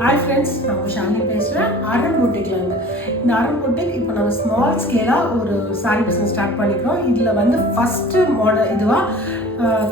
Hi friends, நான் உங்கள் ஷாலினி பேசுகிறேன். அரண் பொட்டிக்லேருந்து. இந்த அரண் பொட்டிக் இப்போ நாங்கள் ஸ்மால் ஸ்கேலாக ஒரு சாரீ பிஸ்னஸ் ஸ்டார்ட் பண்ணிக்கிறோம். இதில் வந்து ஃபஸ்ட்டு மாடல் இதுவாக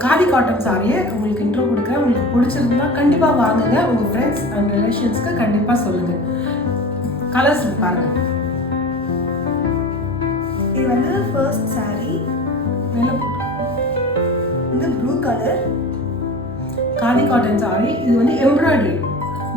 காதி காட்டன் சாரியை உங்களுக்கு இன்ட்ரோ கொடுக்குறேன். உங்களுக்கு பிடிச்சிருந்தா கண்டிப்பாக வாங்குங்க. உங்கள் ஃப்ரெண்ட்ஸ் அண்ட் ரிலேஷன்ஸ்க்கு கண்டிப்பாக சொல்லுங்கள். கலர்ஸ் பாருங்கள். இது வந்து ஃபர்ஸ்ட் சாரீ மேலே இந்த blue colour khadi cotton sorry. இது வந்து எம்ப்ராய்டரி,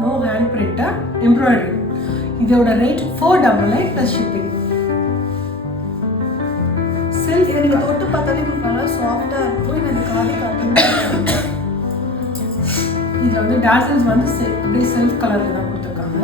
நோ ஹேண்ட் பிரிண்டா, எம்ப்ராய்டரி. இதோட ரேட் 499 ப்ளஸ் ஷிப்பிங். சில்க் இதை நீங்கள் தொட்டு பார்த்தாலே உங்களுக்கு நல்லா சாஃப்டாக இருக்கும். இது அந்த காதி காட்டன். இதில் வந்து டாசல்ஸ் வந்து அப்படியே செல்ஃப் கலரில் தான் கொடுத்துருக்காங்க.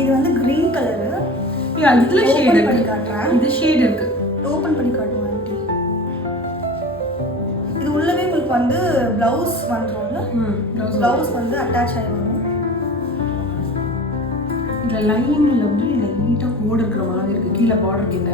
இது வந்து கிரீன் கலரு. இதில் ஷேட் பண்ணி இருக்கு. காட்டுறேன். இது ஷேட் இருக்கு. ஓப்பன் பண்ணி காட்டுவோம். இது உள்ளவே உங்களுக்கு வந்து பிளவுஸ் வந்துரும்ல. பிளவுஸ் வந்து அட்டாச் ஆகி வரும். இதில் லைனில் வந்து லைட்டாக கோடு இருக்கிற மாதிரி இருக்குது கீழே பார்டர் கிட்ட.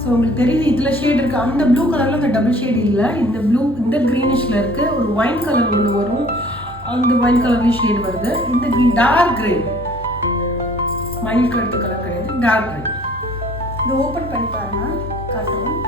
ஸோ உங்களுக்கு தெரியுது இதில் ஷேட் இருக்குது. அந்த ப்ளூ கலரில் அந்த டபுள் ஷேட் இல்லை. இந்த ப்ளூ இந்த க்ரீனிஷில் இருக்குது. ஒரு ஒயின் கலர் ஒன்று வரும், அந்த ஒயின் கலர்லேயும் ஷேட் வருது. இந்த க்ரீன் டார்க் க்ரீன், மயில் கருத்து கலர் கிடையாது, டார்க் க்ரீன். இது ஓப்பன் பண்ணி பாருங்க, காட்டுவோம்.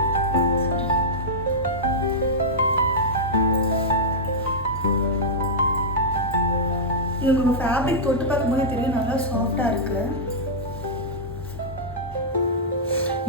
இது உங்களுக்கு ஃபேப்ரிக் தொட்டு பார்க்கும்போது தெரியும், நல்லா சாஃப்டாக இருக்கு.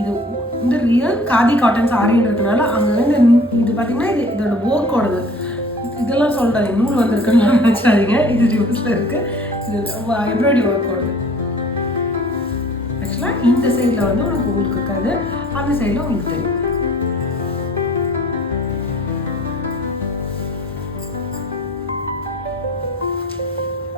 இது இந்த ரியல் காதி காட்டன் சாரின்றதுனால அங்கே வந்து இது பார்த்தீங்கன்னா இது இதோட ஒர்க்கோடது. இதெல்லாம் சொல்கிறாங்க நூல் வந்திருக்குன்னு நினச்சாதீங்க. இது ரிவர்ஸில் இருக்குது. இது எம்ப்ராய்டரி ஒர்க்கோடது. ஆக்சுவலாக இந்த சைடில் வந்து உங்களுக்கு இருக்காது, அந்த சைடில் உங்களுக்கு தெரியும்.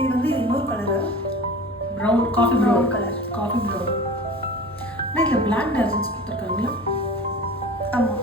இது வந்து இன்னொரு colour, brown, coffee brown colour. Coffee brown. ஆனால் இதில் பிளாக் டாசல்ஸ் கொடுத்துருக்காங்களா? ஆமாம்,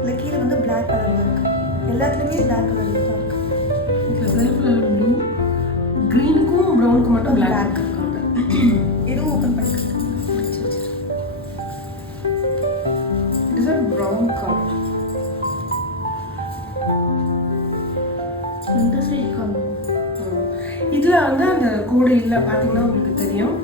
இல்லை கீழே வந்து பிளாக் கலரில் இருக்குது. எல்லாத்துலேயுமே பிளாக் கலரில் தான் இருக்குது. இதில் செல்ஃபில் ப்ளூ, க்ரீனுக்கும் ப்ரௌனுக்கும் மட்டும் பிளாக் இருக்காங்க. இதுவும் ஓப்பன் பண்ணிக்கிறேன். It is a brown colour. இந்த சைடு கலர். இதில் வந்து அந்த கோடு இல்லை, பார்த்தீங்கன்னா உங்களுக்கு தெரியும்.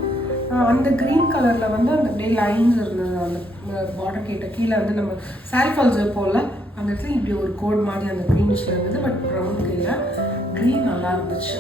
அந்த க்ரீன் கலரில் வந்து அந்த டே லைன்ஸ் இருந்தது. அந்த பார்டர் கிட்ட கீழே வந்து நம்ம சாரி ஃபால்ஸ் போல் அந்த இடத்துல இப்படி ஒரு கோட் மாதிரி அந்த க்ரீனிஷில் இருந்தது. பட் ப்ரௌனுக்கு இல்லை, க்ரீன் நல்லா இருந்துச்சு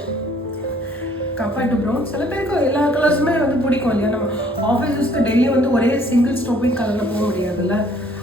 கம்பேர்ட் டு ப்ரௌன். சில பேருக்கு எல்லா கலர்ஸுமே வந்து பிடிக்கும் இல்லையா? நம்ம ஆஃபீஸஸ்க்கு டெய்லி வந்து ஒரே சிங்கிள் ஸ்டோப்பிங் கலரில் போக முடியாதுல்ல.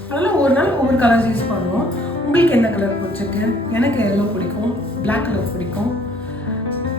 அதனால் ஒரு நாள் ஒவ்வொரு கலர்ஸ் யூஸ் பண்ணுவோம். உங்களுக்கு என்ன கலர் பிடிச்சிருக்கு? எனக்கு எல்லோ பிடிக்கும், பிளாக் கலர் பிடிக்கும்.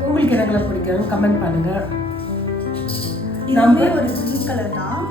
உங்களுக்கு என்ன கலர் பிடிக்கும் கமெண்ட் பண்ணுங்க. இதுவுமே ஒரு கிரீன் கலர் தான்.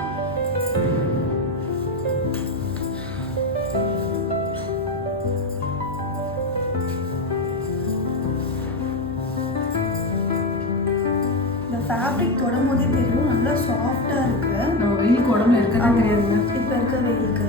இந்த ஃபேப்ரிக் தொடும் போதே தெரியும், நல்லா சாஃப்டா இருக்கு. நம்ம வெயிலுக்கு உடம்புல இருக்கிறதா தெரியாதுங்க. இப்போ இருக்க வெயிலுக்கு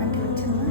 அண்டி வச்சுருங்க.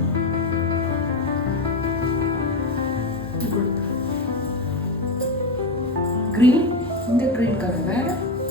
க்ரீன், இந்த க்ரீன் கலர் வேற,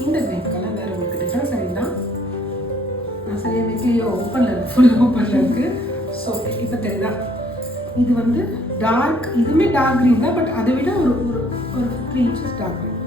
இந்த க்ரீன் கலர் வேற. உங்களுக்கு டிஃப்ரென்ஸ் ஆகிடுதான். நான் சரியாக வைக்கலையோ, ஓப்பனில் இருக்கு, ஃபுல் ஓப்பனில் இருக்குது. ஸோ இப்போ தெரியுதா? இது வந்து டார்க், இதுவுமே டார்க் க்ரீன் தான். பட் அதை விட ஒரு ஒரு ஒரு 3 inches டார்க் க்ரீன்.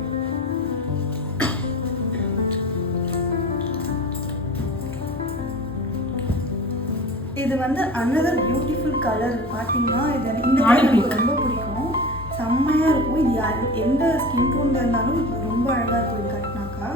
இது வந்து another பியூட்டிஃபுல் கலர். பார்த்தீங்கன்னா இது இந்த ராணி கலர் pink. எனக்கு ரொம்ப பிடிக்கும், செம்மையாக இருக்கும். இது யாரு எந்த ஸ்கின் டோனில் இருந்தாலும் இது ரொம்ப அழகாக இருக்கும். இது கட்டினாக்கா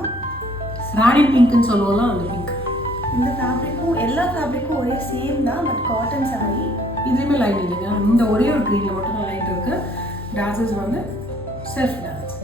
ராணி பிங்க்னு சொல்லுவோம்ல, அந்த பிங்க். இந்த ஃபேப்ரிக்கும் எல்லா ஃபேப்ரிக்கும் ஒரே சேம் தான், பட் காட்டன் சாரீ. இதுலேயுமே லைன் இல்லைங்க. இந்த ஒரே ஒரு க்ரீனில் மட்டும் தான் லைட் இருக்குது. டான்சஸ் வந்து self dance.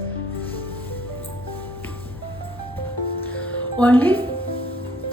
Only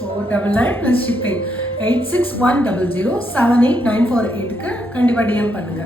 499 plus shipping. 8610078948க்கு கண்டிப்பாக டிஎம் பண்ணுங்க.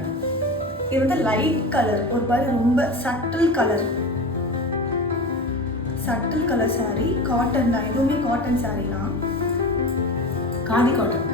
இது வந்து லைட் கலர், ஒரு மாதிரி ரொம்ப subtle colour. Subtle colour sari, cotton தான். இதுவுமே காட்டன் சாரீ தான், காதி காட்டன்.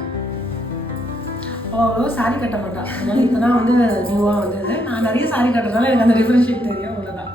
அவ்வளோ சாரி கட்ட மாட்டான். அதனால இப்போ தான் வந்து நியூவாக வந்தது. நான் நிறைய சாரி கட்டுறதுனால எனக்கு அந்த டிஃப்ரென்ஷியேட் தெரியும், அவ்வளோதான்.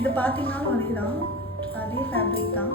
இது பார்த்தீங்கன்னாலும் அதே தான், அதே ஃபேப்ரிக் தான்.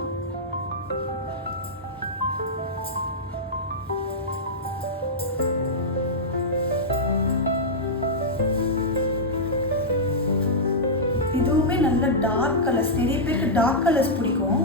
இதுவுமே நல்ல டார்க் கலர்ஸ், நிறைய பேருக்கு டார்க் கலர்ஸ் பிடிக்கும்.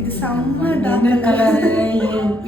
இது செம்ம டார்க் என்ன கலரு?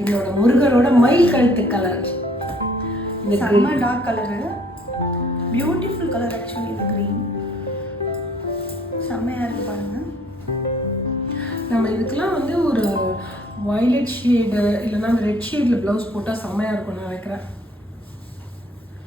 என்னோட முருகரோட மயில் கழுத்து கலர். இந்த செம்ம dark colour, beautiful colour actually. இது க்ரீன் செம்மையாக இருக்கு பாருங்க. நம்ம இதுக்கெல்லாம் வந்து ஒரு வயலட் ஷேடு இல்லைன்னா அந்த ரெட் ஷேடில் ப்ளவுஸ் போட்டால் செம்மையாக இருக்கும் நான் நினைக்கிறேன்.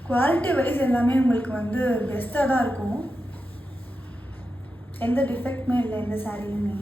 குவாலிட்டி வைஸ் எல்லாமே உங்களுக்கு வந்து பெஸ்ட்டாக தான் இருக்கும். எந்த டிஃபெக்ட்மே இல்லை எந்த சாரியுமே.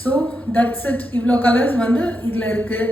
So that's it. இவ்வளோ கலர்ஸ் வந்து இதில் இருக்குது.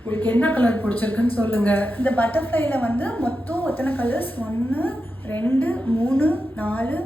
உங்களுக்கு என்ன கலர் பிடிச்சிருக்குன்னு சொல்லுங்கள். இந்த பட்டர்ஃப்ளைல வந்து மொத்தம் எத்தனை கலர்ஸ்? 1 2 3 4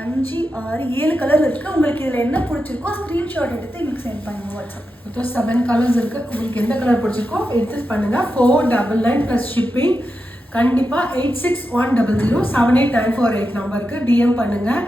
5 6 7 கலர் இருக்குது. உங்களுக்கு இதில் என்ன பிடிச்சிருக்கோ ஸ்க்ரீன்ஷாட் எடுத்து எனக்கு சென்ட் பண்ணுங்கள் வாட்ஸ்அப். மொத்தம் 7 கலர்ஸ் இருக்குது. உங்களுக்கு எந்த கலர் பிடிச்சிருக்கோ எடுத்து பண்ணுங்கள். 499 ப்ளஸ் ஷிப்பிங். கண்டிப்பாக 8610078948 நம்பருக்கு டிஎம் பண்ணுங்கள்.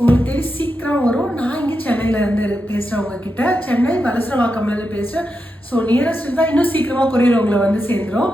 உங்களுக்கு தேடி சீக்கிரம் வரும். நான் இங்கே சென்னையிலேருந்து பேசுகிறேன் உங்ககிட்ட. சென்னை வலசரவாக்கம்லேருந்து பேசுகிறேன். ஸோ நியரஸ்ட் தான். இன்னும் சீக்கிரமாக கொரியர் உங்களை வந்து சேர்ந்துடும்.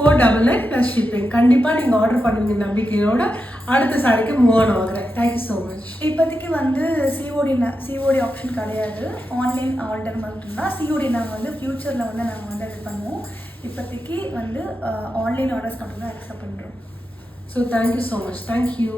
499 ப்ளஸ் ஷிப்பிங். கண்டிப்பாக நீங்கள் ஆர்டர் பண்ணுவீங்க நம்பிக்கையோட. அடுத்த சாரிக்கு மூவ் ஆன் ஆகுறேன். Thank you so much. இப்போதைக்கு வந்து சிஓடி ஆப்ஷன் கிடையாது. ஆன்லைன் ஆர்டர் மட்டும்தான். சிஓடி நாங்கள் வந்து ஃப்யூச்சரில் வந்து நாங்கள் வந்து இது பண்ணுவோம். இப்போதைக்கு வந்து ஆன்லைன் ஆர்டர்ஸ் மட்டும்தான் அக்செப்ட் பண்ணுறோம். So thank you so much. Thank you.